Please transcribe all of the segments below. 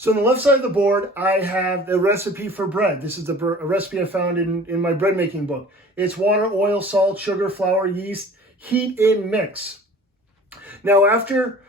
So on the left side of the board, I have a recipe for bread. This is a recipe I found in my bread making book. It's water, oil, salt, sugar, flour, yeast, heat in mix. Now after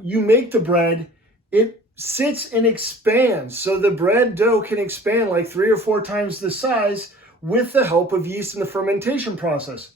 you make the bread, it sits and expands. So the bread dough can expand like 3 or 4 times the size with the help of yeast in the fermentation process.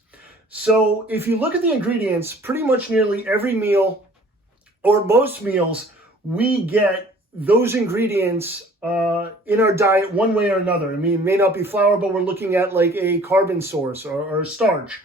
So if you look at the ingredients, pretty much nearly every meal or most meals, we get those ingredients in our diet one way or another. I mean, it may not be flour, but we're looking at like a carbon source or starch.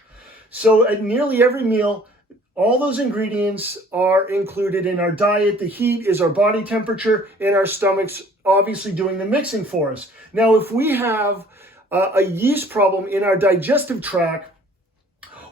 So at nearly every meal, all those ingredients are included in our diet. The heat is our body temperature, and our stomach's obviously doing the mixing for us. Now, if we have a yeast problem in our digestive tract,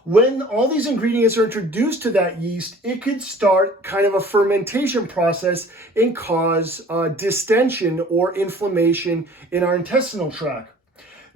when all these ingredients are introduced to that yeast, it could start kind of a fermentation process and cause distension or inflammation in our intestinal tract.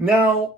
Now,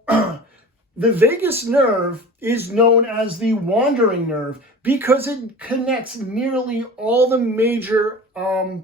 the vagus nerve is known as the wandering nerve because it connects nearly all the major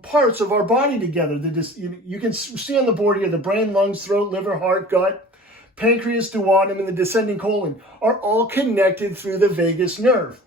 parts of our body together. You can see on the board here, the brain, lungs, throat, liver, heart, gut, pancreas, duodenum, and the descending colon are all connected through the vagus nerve.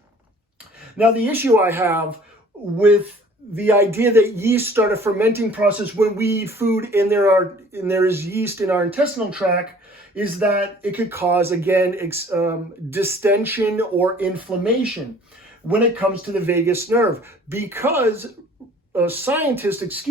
Now, the issue I have with the idea that yeast start a fermenting process when we eat food and there is yeast in our intestinal tract is that it could cause, again, distension or inflammation when it comes to the vagus nerve, because scientists,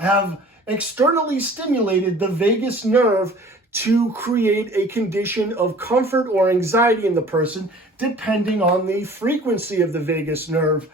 have externally stimulated the vagus nerve to create a condition of comfort or anxiety in the person, depending on the frequency of the vagus nerve,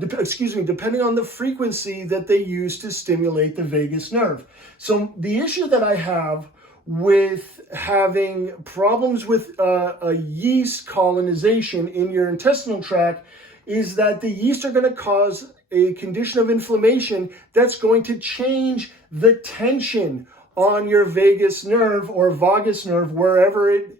depending on the frequency that they use to stimulate the vagus nerve. So the issue that I have with having problems with a yeast colonization in your intestinal tract is that the yeast are going to cause a condition of inflammation that's going to change the tension on your vagus nerve or vagus nerve, wherever it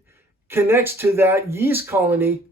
connects to that yeast colony,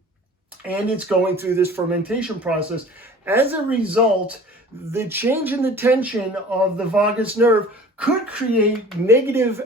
and it's going through this fermentation process. As a result, the change in the tension of the vagus nerve could create a negative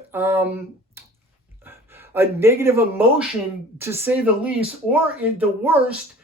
emotion, to say the least, or in the worst,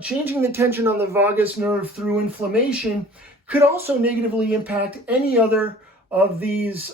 changing the tension on the vagus nerve through inflammation could also negatively impact any other of these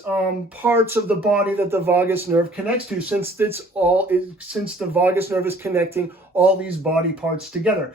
parts of the body that the vagus nerve connects to, since the vagus nerve is connecting all these body parts together.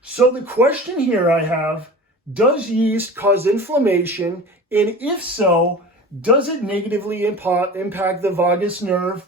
So the question here I have, does yeast cause inflammation? And if so, does it negatively impact the vagus nerve?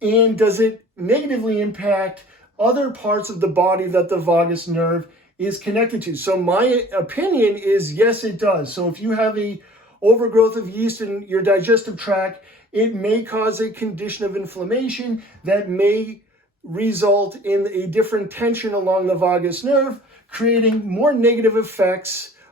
And does it negatively impact other parts of the body that the vagus nerve is connected to? So my opinion is yes, it does. So if you have a overgrowth of yeast in your digestive tract, it may cause a condition of inflammation that may result in a different tension along the vagus nerve, creating more negative effects,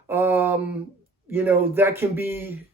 that can be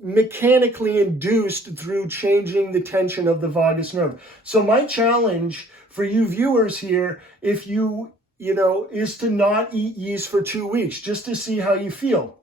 mechanically induced through changing the tension of the vagus nerve. So my challenge for you viewers here, if is to not eat yeast for 2 weeks, just to see how you feel.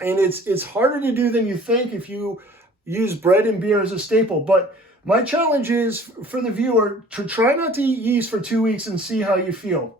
And it's harder to do than you think if you use bread and beer as a staple. But my challenge is for the viewer to try not to eat yeast for 2 weeks and see how you feel.